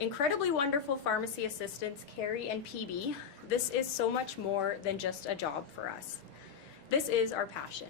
incredibly wonderful pharmacy assistants, Carrie and PB, this is so much more than just a job for us. This is our passion.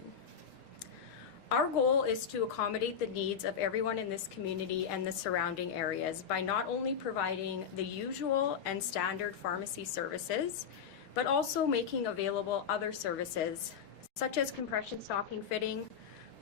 Our goal is to accommodate the needs of everyone in this community and the surrounding areas by not only providing the usual and standard pharmacy services, but also making available other services such as compression stocking fitting,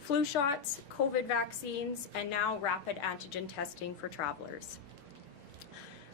flu shots, COVID vaccines, and now rapid antigen testing for travelers.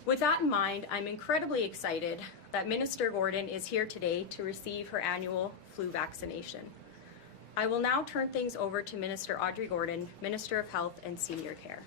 With that in mind, I'm incredibly excited that Minister Gordon is here today to receive her annual flu vaccination. I will now turn things over to Minister Audrey Gordon, Minister of Health and Senior Care.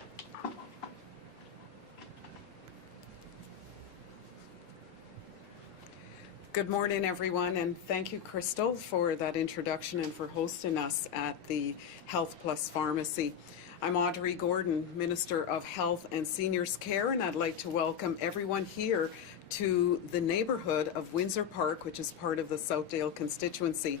Good morning, everyone, and thank you, Crystal, for that introduction and for hosting us at the Health Plus Pharmacy. I'm Audrey Gordon, Minister of Health and Seniors Care, and I'd like to welcome everyone here to the neighborhood of Windsor Park, which is part of the Southdale constituency.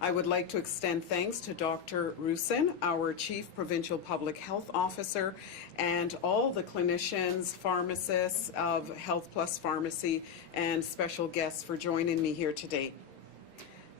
I would like to extend thanks to Dr. Roussin, our Chief Provincial Public Health Officer, and all the clinicians, pharmacists of Health Plus Pharmacy, and special guests for joining me here today.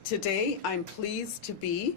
Today, I'm pleased to be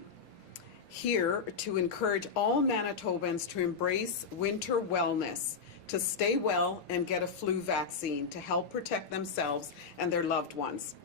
here to encourage all Manitobans to embrace winter wellness, to stay well and get a flu vaccine to help protect themselves and their loved ones.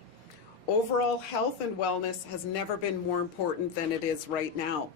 Overall health and wellness has never been more important than it is right now.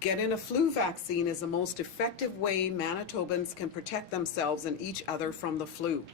Getting a flu vaccine is the most effective way Manitobans can protect themselves and each other from the flu.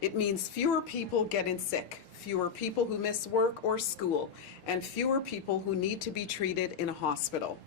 It means fewer people getting sick, fewer people who miss work or school, and fewer people who need to be treated in a hospital.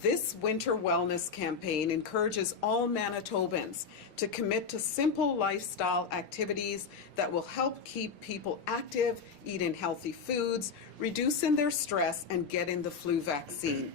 This winter wellness campaign encourages all Manitobans to commit to simple lifestyle activities that will help keep people active, eating healthy foods, reducing their stress, and getting the flu vaccine.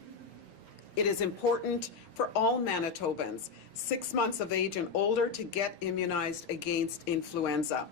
It is important for all Manitobans 6 months of age and older to get immunized against influenza.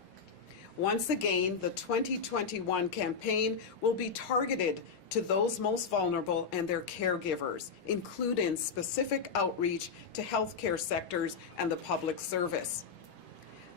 Once again, the 2021 campaign will be targeted to those most vulnerable and their caregivers, including specific outreach to healthcare sectors and the public service.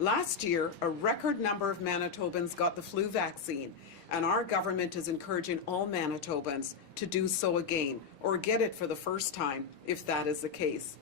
Last year, a record number of Manitobans got the flu vaccine, and our government is encouraging all Manitobans to do so again, or get it for the first time, if that is the case,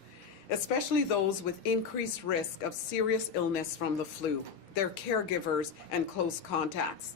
especially those with increased risk of serious illness from the flu, their caregivers, and close contacts.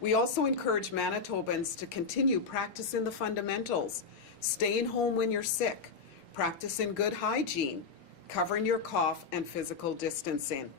We also encourage Manitobans to continue practicing the fundamentals, staying home when you're sick, practicing good hygiene, covering your cough, and physical distancing.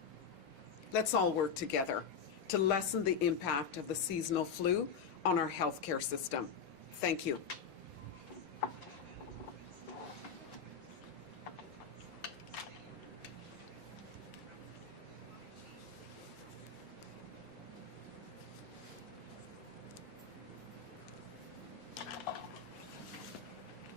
Let's all work together to lessen the impact of the seasonal flu on our healthcare system. Thank you.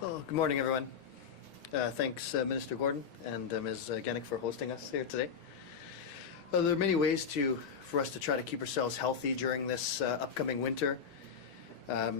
Well, good morning, everyone. Thanks, Minister Gordon and Ms. Gennick for hosting us here today. There are many ways for us to try to keep ourselves healthy during this upcoming winter.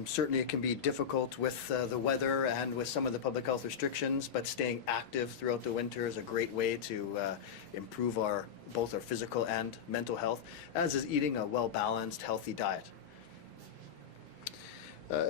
Certainly it can be difficult with the weather and with some of the public health restrictions, but staying active throughout the winter is a great way to improve both our physical and mental health, as is eating a well-balanced, healthy diet.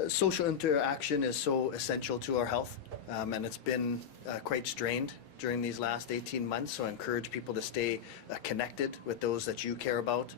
Social interaction is so essential to our health, and it's been quite strained during these last 18 months, so I encourage people to stay connected with those that you care about,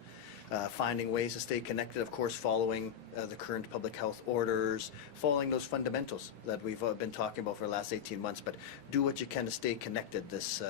finding ways to stay connected, of course, following the current public health orders, following those fundamentals that we've been talking about for the last 18 months, but do what you can to stay connected this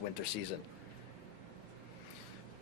winter season.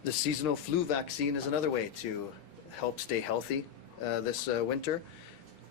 The seasonal flu vaccine is another way to help stay healthy this winter.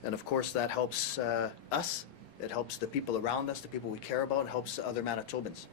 And of course that helps us, it helps the people around us, the people we care about, and helps other Manitobans.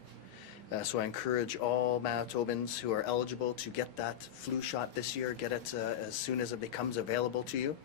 So I encourage all Manitobans who are eligible to get that flu shot this year, get it as soon as it becomes available to you.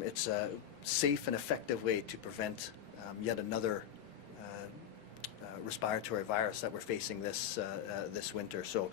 It's a safe and effective way to prevent yet another respiratory virus that we're facing this winter. So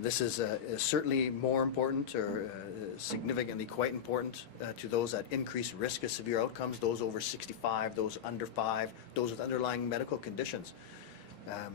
this is certainly more important, or significantly quite important to those at increased risk of severe outcomes, those over 65, those under 5, those with underlying medical conditions.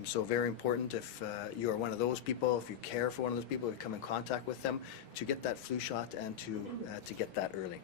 So very important if you are one of those people, if you care for one of those people, if you come in contact with them, to get that flu shot and to get that early.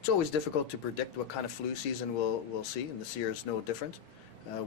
It's always difficult to predict what kind of flu season we'll see, and this year is no different.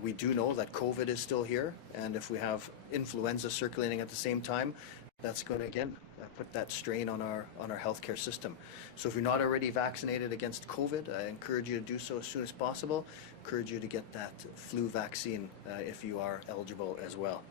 We do know that COVID is still here, and if we have influenza circulating at the same time, that's going to again put that strain on our healthcare system. So if you're not already vaccinated against COVID, I encourage you to do so as soon as possible. Encourage you to get that flu vaccine if you are eligible as well.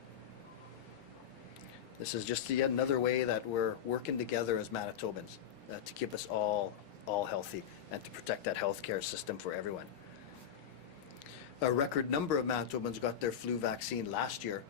This is just yet another way that we're working together as Manitobans to keep us all healthy and to protect that healthcare system for everyone. A record number of Manitobans got their flu vaccine last year,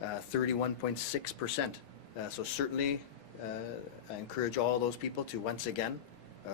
31.6%. So certainly I encourage all those people to once again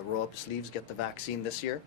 roll up sleeves, get the vaccine this year.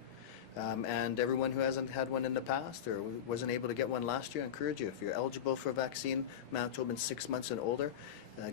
And everyone who hasn't had one in the past or wasn't able to get one last year, I encourage you, if you're eligible for a vaccine, Manitoban 6 months and older,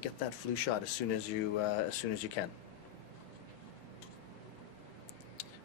get that flu shot as soon as you can.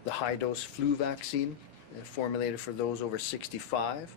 The high-dose flu vaccine, formulated for those over 65,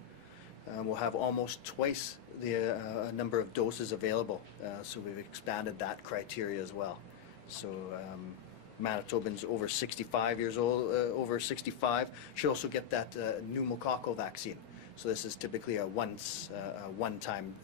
will have almost twice the number of doses available. So we've expanded that criteria as well. So Manitobans over 65 years old, over 65, should also get that pneumococcal vaccine. So this is typically a one-time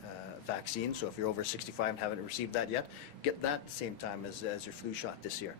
vaccine. So if you're over 65 and haven't received that yet, get that at the same time as your flu shot this year.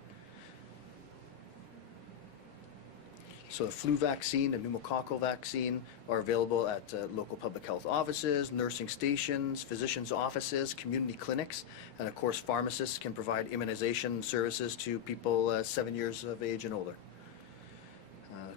So the flu vaccine and pneumococcal vaccine are available at local public health offices, nursing stations, physicians' offices, community clinics, and of course pharmacists can provide immunization services to people 7 years of age and older.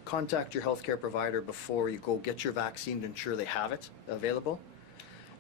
Contact your healthcare provider before you go get your vaccine to ensure they have it available.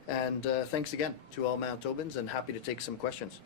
And thanks again to all Manitobans, and happy to take some questions.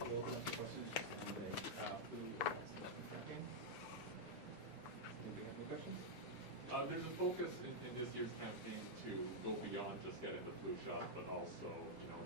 We'll open up the questions on the flu vaccination campaign. Anybody have any questions? There's a focus in this year's campaign to go beyond just getting the flu shot, but also,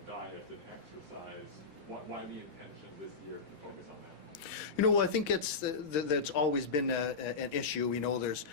diet and exercise. Why the intention this year to focus on that? I think that's always been an issue. We know there's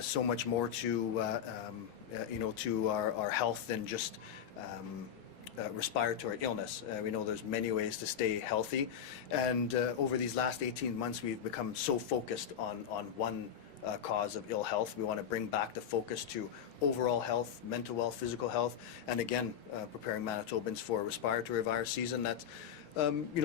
so much more to to our health than just respiratory illness. We know there's many ways to stay healthy, and over these last 18 months we've become so focused on one cause of ill health. We want to bring back the focus to overall health, mental health, physical health, and again preparing Manitobans for a respiratory virus season that's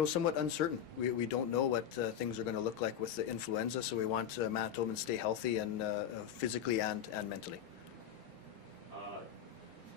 somewhat uncertain. We don't know what things are going to look like with the influenza, so we want Manitobans to stay healthy and physically and mentally.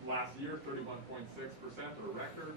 Last year, 31.6%, a record.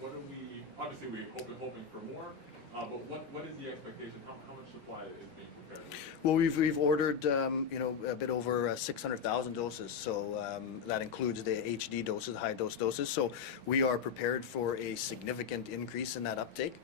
What are we? Obviously, we're hoping for more. But what is the expectation? How much supply is being prepared? Well, we've ordered a bit over 600,000 doses. So that includes the HD doses, high dose doses. So we are prepared for a significant increase in that uptake.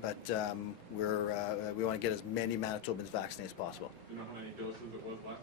But we want to get as many Manitobans vaccinated as possible. Do you know how many doses it was last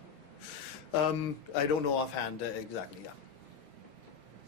year? I don't know offhand exactly. Yeah.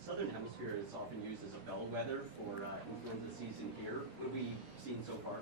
Southern Hemisphere is often used as a bellwether for influenza season here. What have we seen so far?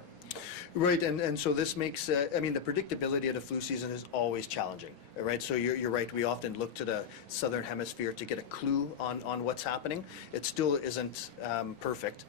Right, and so this makes, the predictability of the flu season is always challenging, right? So you're right, we often look to the Southern Hemisphere to get a clue on what's happening. It still isn't perfect.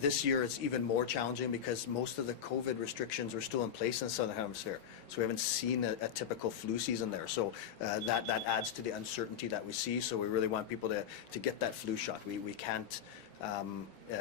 This year it's even more challenging because most of the COVID restrictions are still in place in the Southern Hemisphere. So we haven't seen a typical flu season there. So that adds to the uncertainty that we see. So we really want people to get that flu shot. We can't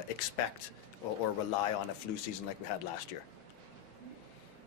expect or rely on a flu season like we had last year.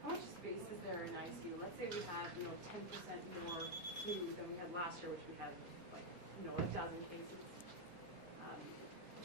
How much space is there in ICU? Let's say we had 10% more flu than we had last year, which we had a dozen cases.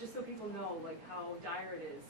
Just so people know how dire it is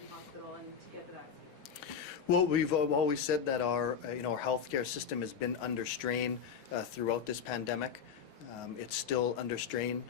in hospital and to get the vaccine. Well, we've always said that our healthcare system has been under strain throughout this pandemic. It's still under strain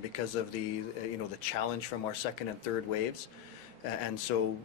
because of the challenge from our second and third waves. And so,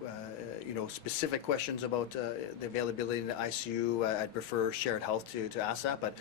specific questions about the availability in the ICU, I'd prefer shared health to ask that. But,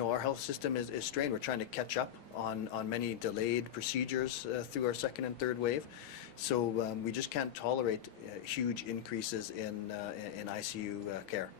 our health system is strained. We're trying to catch up on many delayed procedures through our second and third wave. So we just can't tolerate huge increases in ICU care.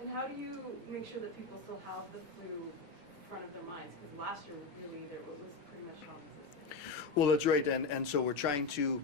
And how do you make sure that people still have the flu in front of their minds? Because last year, really, there was pretty much non-existent. Well, that's right, and so we're trying to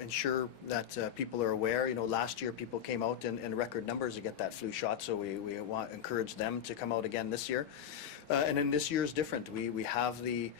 ensure that people are aware. Last year people came out in record numbers to get that flu shot, so we want to encourage them to come out again this year. And then this year is different. We have the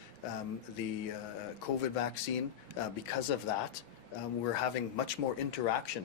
COVID vaccine. Because of that, we're having much more interaction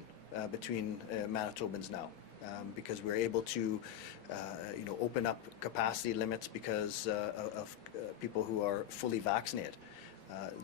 between Manitobans now. Because we're able to, open up capacity limits because of people who are fully vaccinated.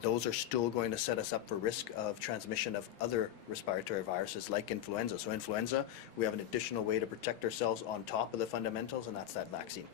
Those are still going to set us up for risk of transmission of other respiratory viruses like influenza. So influenza, we have an additional way to protect ourselves on top of the fundamentals, and that's that vaccine.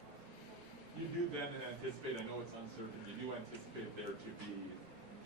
You do then anticipate, I know it's uncertain, you do anticipate there to be,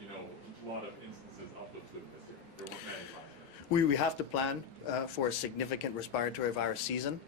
a lot of instances of the flu this year. There weren't many last year. We have to plan for a significant respiratory virus season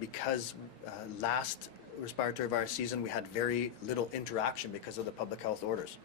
because last respiratory virus season we had very little interaction because of the public health orders.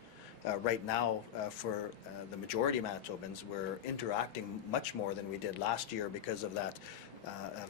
Right now, for the majority of Manitobans, we're interacting much more than we did last year because of that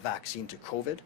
vaccine to COVID,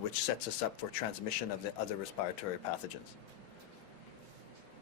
which sets us up for transmission of the other respiratory pathogens.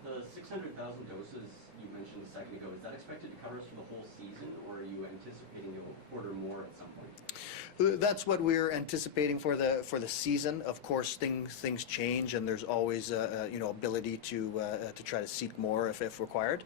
The 600,000 doses you mentioned a second ago, is that expected to cover us for the whole season, or are you anticipating you'll order more at some point? That's what we're anticipating for the season. Of course, things change, and there's always ability to try to seek more if required.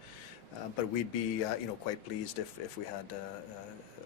But we'd be quite pleased if we had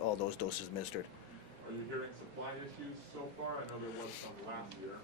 all those doses administered. Are you hearing supply issues so far? I know there was some last year.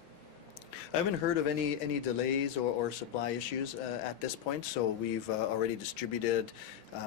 I haven't heard of any delays or supply issues at this point, so we've already distributed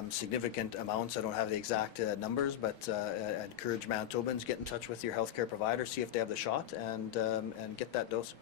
significant amounts. I don't have the exact numbers, but I encourage Manitobans, get in touch with your healthcare provider, see if they have the shot, and get that dose.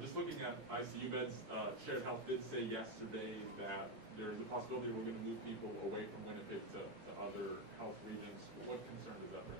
Just looking at ICU beds, Shared Health did say yesterday that there's a possibility we're going to move people away from Winnipeg to other health regions. What concern does that bring?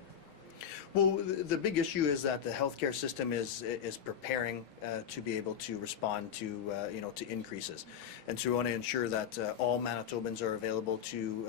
Well, the big issue is that the healthcare system is preparing to be able to respond to to increases, and so we want to ensure that all Manitobans are available to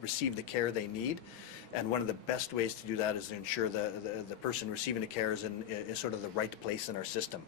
receive the care they need. And one of the best ways to do that is to ensure the person receiving the care is sort of the right place in our system.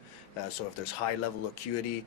So if there's high level acuity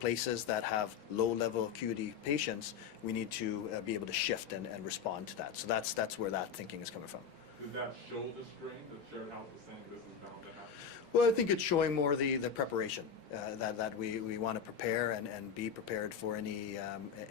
places that have low level acuity patients, we need to be able to shift and respond to that. So that's where that thinking is coming from. Does that show the strain that Shared Health is saying this is bound to happen? Well, I think it's showing more the preparation that we want to prepare and be prepared for any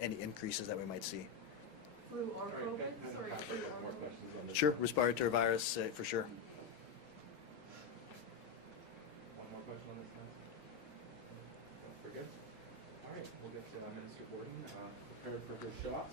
increases that we might see. Flu or Sorry, COVID? can Sorry, I flu have or more COVID? questions on this? Sure, respiratory virus for sure. One more question on this one? We're good? All right, we'll get to Minister Gordon, prepared for her shot.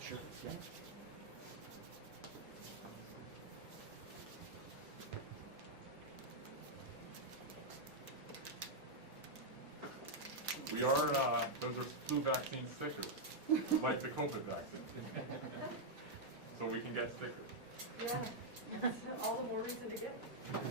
Sure. Yeah. We are, those are flu vaccine stickers, like the COVID vaccine. So we can get stickers. Yeah, that's all the more reason to get them.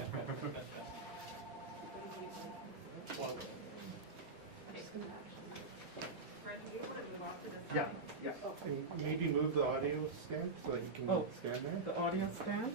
Brent, do you want to move on to this? Yeah, yeah. And maybe move the audio stand so that you can stand there. The audio stand?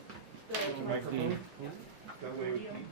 The Microphone. That way we can.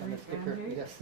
And the sticker, yes.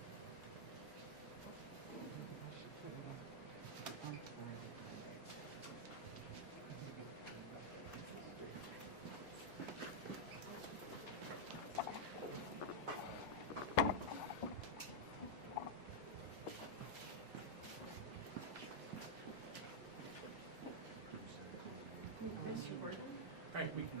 right, we can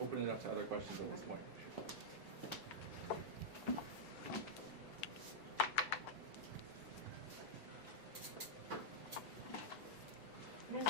open it up to other questions at this point.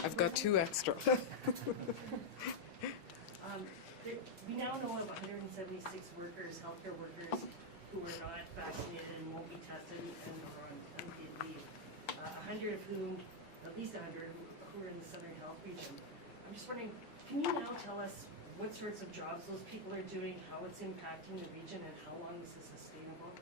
I've got 2 extra. We now know of 176 workers, healthcare workers, who are not vaccinated and won't be tested and are on unpaid leave. 100 of whom, at least 100, who are in the Southern Health region. I'm just wondering, can you now tell us what sorts of jobs those people are doing, how it's impacting the region, and how long this is sustainable?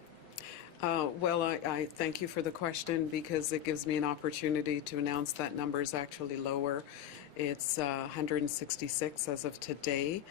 Well, I thank you for the question because it gives me an opportunity to announce that number is actually lower. It's 166 as of today.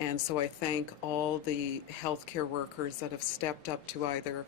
And so I thank all the healthcare workers that have stepped up to either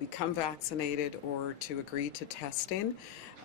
become vaccinated or to agree to testing.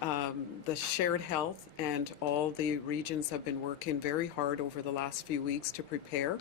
The shared health and all the regions have been working very hard over the last few weeks to prepare.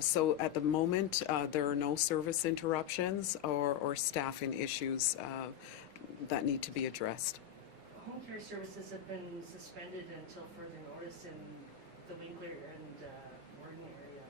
So at the moment, there are no service interruptions or staffing issues that need to be addressed. Home care services have been suspended until further notice in the Winkler and Morton area.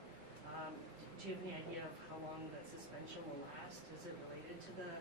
Do you have any idea of how long that suspension will last? Is it related to the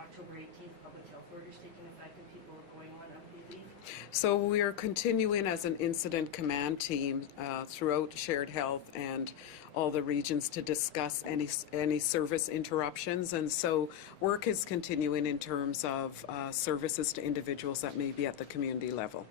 October 18th public health orders taking effect and people are going on unpaid leave? So we are continuing as an incident command team throughout shared health and all the regions to discuss any service interruptions, and so work is continuing in terms of services to individuals that may be at the community level.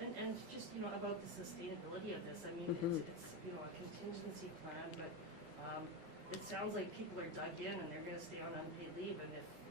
And just, about the sustainability of this, I mean, it's a contingency plan, but it sounds like people are dug in and they're gonna stay on unpaid leave, and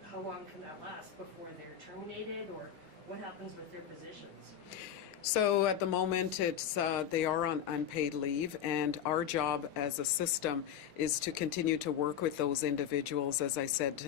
how long can that last before they're terminated, or what happens with their positions? So at the moment, they are on unpaid leave, and our job as a system is to continue to work with those individuals, as I said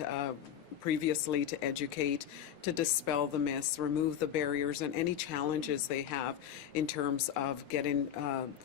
previously, to educate, to dispel the myths, remove the barriers and any challenges they have in terms of getting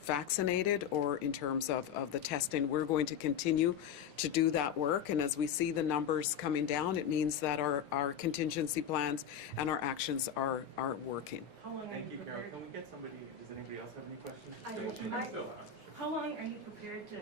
vaccinated or in terms of the testing. We're going to continue to do that work, and as we see the numbers coming down, it means that our contingency plans and our actions are working. How long Thank are you, you Carol. prepared? Can we get somebody, does anybody else have any questions? She can still ask. How long are you prepared to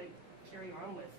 carry on with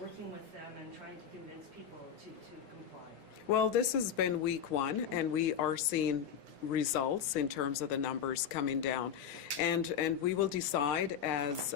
working with them and trying to convince people to comply? Well, this has been week 1, and we are seeing results in terms of the numbers coming down, and we will decide as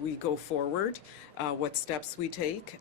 we go forward what steps we take.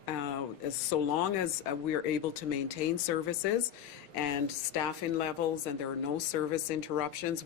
So long as we are able to maintain services and staffing levels and there are no service interruptions,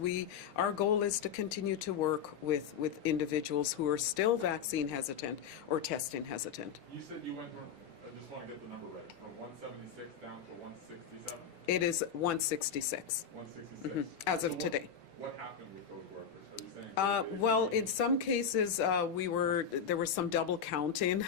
our goal is to continue to work with individuals who are still vaccine hesitant or testing hesitant. You said you went from, I just want to get the number right, from 176 down to 167? It is 166 166. as of So today. What happened with those workers? Are you saying? Well, in some cases, there was some double counting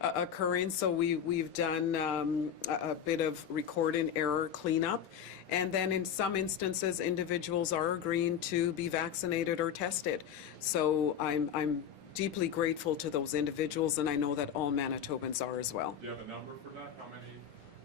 occurring, so we've done a bit of recording error cleanup, and then in some instances, individuals are agreeing to be vaccinated or tested. So I'm deeply grateful to those individuals, and I know that all Manitobans are as well. Do you have a number for that? How many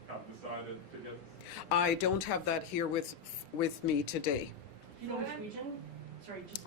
have decided to get? I don't have that here with me today. Do you know which region? Sorry, just.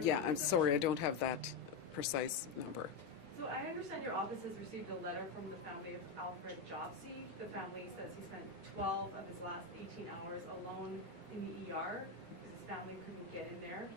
Yeah, I'm sorry, I don't have that precise number. So I understand your office has received a letter from the family of Alfred Jobsey. The family says he spent 12 of his last 18 hours alone in the ER because his family couldn't get in there.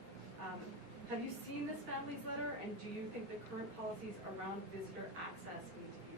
Have you seen this family's letter, and do you think the current policies around visitor access need to be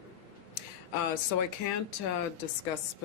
reviewed? So I can't discuss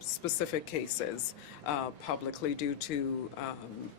specific cases publicly due to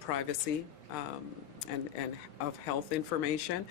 privacy and of health information.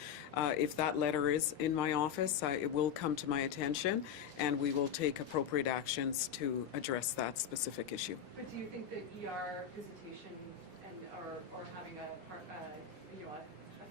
If that letter is in my office, it will come to my attention, and we will take appropriate actions to address that specific issue. But do you think that ER visitation and or having a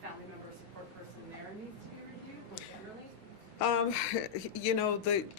family member support person there needs to be reviewed more generally?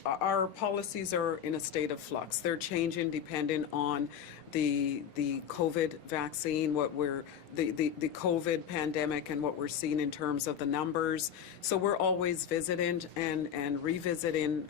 Our policies are in a state of flux. They're changing depending on the COVID vaccine, the COVID pandemic, and what we're seeing in terms of the numbers. So we're always visiting and revisiting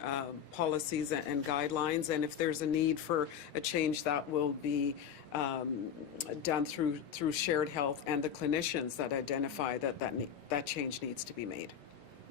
policies and guidelines. And if there's a need for a change, that will be done through shared health and the clinicians that identify that change needs to be made.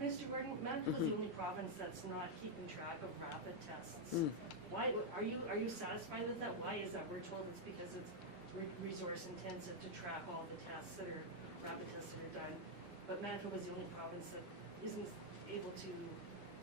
Mr. Gordon, Manitoba is the only province that's not keeping track of rapid tests. Why, are you satisfied with that? Why is that? We're told it's because it's resource intensive to track all the tests that are, rapid tests that are done. But Manitoba is the only province that isn't able to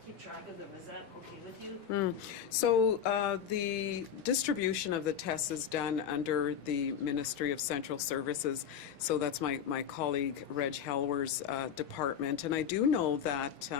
keep track of them. Is that okay with you? So the distribution of the tests is done under the Ministry of Central Services. So that's my colleague Reg Helwer's department. And I do know that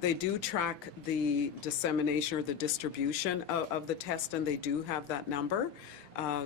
they do track the dissemination or the distribution of the test, and they do have that number.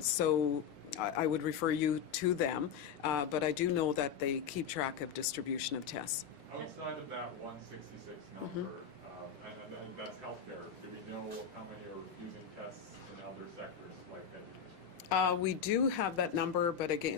So I would refer you to them, but I do know that they keep track of distribution of tests. Outside of that 166 number, and that's healthcare, do we know how many are refusing tests in other sectors like education? We do have that number, but again,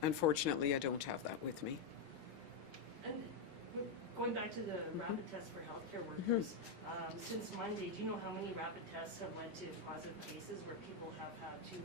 unfortunately, I don't have that with me. And going back to the rapid tests for healthcare workers, since Monday, do you know how many rapid tests have went to positive cases where people have had to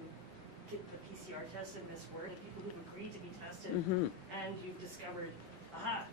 get the PCR test and miss work? The people who've agreed to be tested, and you've discovered,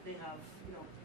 they have,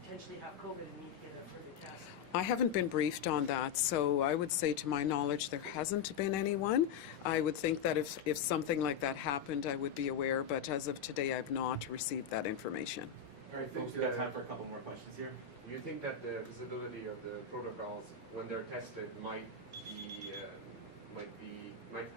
potentially have COVID and need to get a further test. I haven't been briefed on that, so I would say to my knowledge there hasn't been anyone. I would think that if something like that happened, I would be aware, but as of today, I've not received that information. All right, folks, we got time for a couple more questions here. Do you think that the visibility of the protocols when they're tested might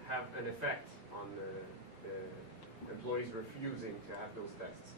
have an effect on the employees refusing to have those tests?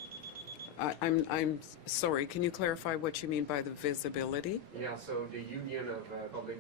I'm sorry, can you clarify what you mean by the visibility? Yeah, so the Union of Public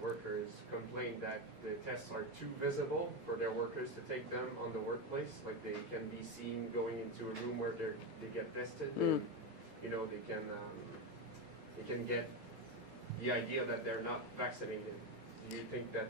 Workers complained that the tests are too visible for their workers to take them on the workplace. Like they can be seen going into a room where they get tested. And, they can get the idea that they're not vaccinated. Do you think that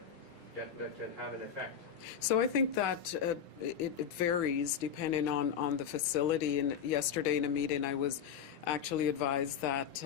can have an effect? So I think that it varies depending on the facility. And yesterday in a meeting, I was actually advised that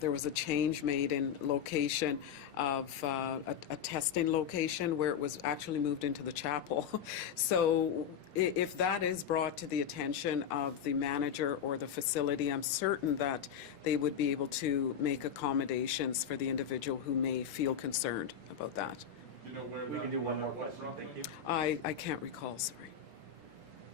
there was a change made in location of a testing location where it was actually moved into the chapel. So if that is brought to the attention of the manager or the facility, I'm certain that they would be able to make accommodations for the individual who may feel concerned about that. Do you know where We can do one more question, thank you. I can't recall, sorry.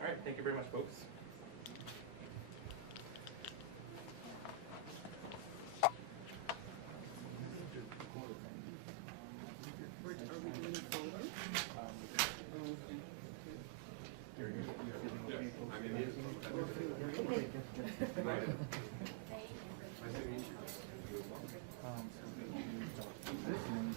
All right, thank you very much, folks.